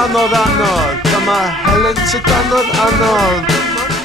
danodd anodd. Dyma Helen Tydanodd anodd.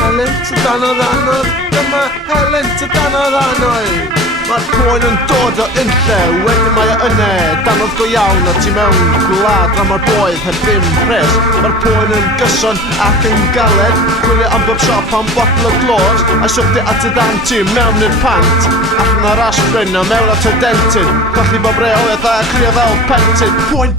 Helen Tydanodd anodd. Dyma Helen Tydanodd anodd. Mae'r poen yn dod o unlle, wedyn mae o yne, danodd go iawn a ti mewn gwlad a mae'r boedd heb ddim pres. Mae'r poen yn gyson ac yn galed, gwylio am bob siop am botl o glos, a siwchdi at y dan ti mewn i'r pant, allan o'r aspirin a mewn at y dentyn, colli bob reolaeth a crio fel pentyn.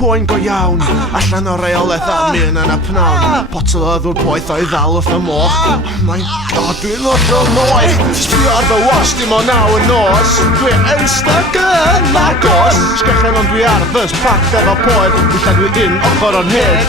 Poen go iawn, allan o'r reolaeth a mi'n yn y pnawn, potl o ddwl poeth o'i ddal wrth y moch. Oh my god, dwi'n ollol noeth, sbio ar fy was dim o naw y nos. Dwi'n eistedd yn agos, sgechen ond dwi ar fys pact efo poed, illa dwi un ochr o'n hyd.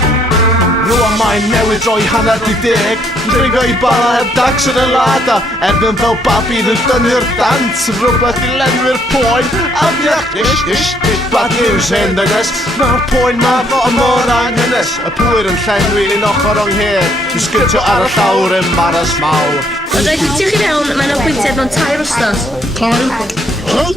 Rwan mae'n newid roi hanner di deg, dringo i bala heb dags yn y lada, erbyn fel babi yn dynnu'r dant, rhywbeth i lenwi'r poen, a fiach bad news hyn dynes. Mae'r poen ma fo mor anghynnes, y pwyr yn llenwi un ochr o'n hyd, dwi'n sgyrtio ar y llawr embaras mawr. Ond rhaid i ti chi fewn, mae'n apwyntiad mewn 2 wsnos.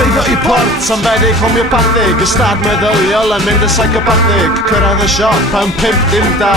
Beiddo i port am fedig homeopathic, ystad meddyliol yn mynd yn psychopathic, cyrraedd y siop am 5-2,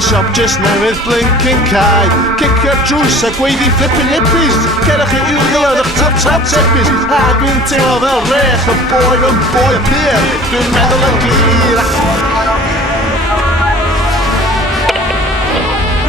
y siop just newydd blinking cae, cicio'r drws a gweiddi flipping hippies, cerwch i wyliodd eich tap sepis, a dwi'n teimlo fel rech y boi yn boi pyr, dwi'n meddwl yn glir.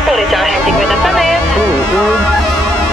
Bore da, hen digwydd yn fannu.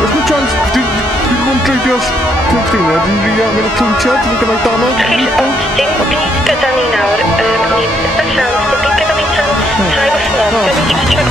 Oes na chance, dwi'n mwyn dreibio'r cynllunio, dwi'n rili angen y clwyntiad, dwi'n gyda'i danodd. Ond dim byd gyda ni nawr, nid y siawns, dim byd gyda ni tan 2 wthnos.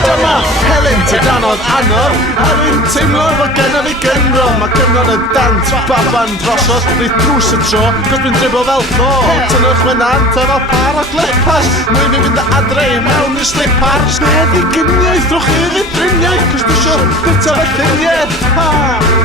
Dyma Helen Tydanodd anodd, a dwi'n teimlo fo genna fi gynro. Mae cyfnod y dant baban drosodd, nid drws y tro, cos dwi'n driblo fel tho. Tynnwch fy nant efo par o glepas, mwyn i fynd adre i mewn i'r slipars. Beth i gyniaeth rwch i ddifriniau, cos dwi'n siwr bita fy lluniau.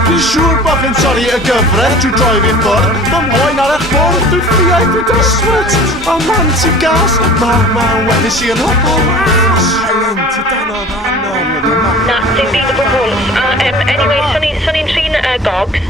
Dwi'n siŵr bod chi'n torri y gyfres trwy droi fi ffwrdd. Mae'n moyn ar eich bwrdd, dwi'n ffiau, dwi'n deswyd. O man ti gas, mae'n weddus i yn hobl. Helen Tydanodd anodd. Na, dim byd o bobl. Anyway, son i'n trin gogs.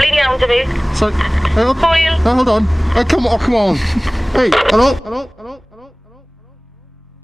Bli'n iawn dy fi. So, Hwyl. hold on. Come on. Hey, hello?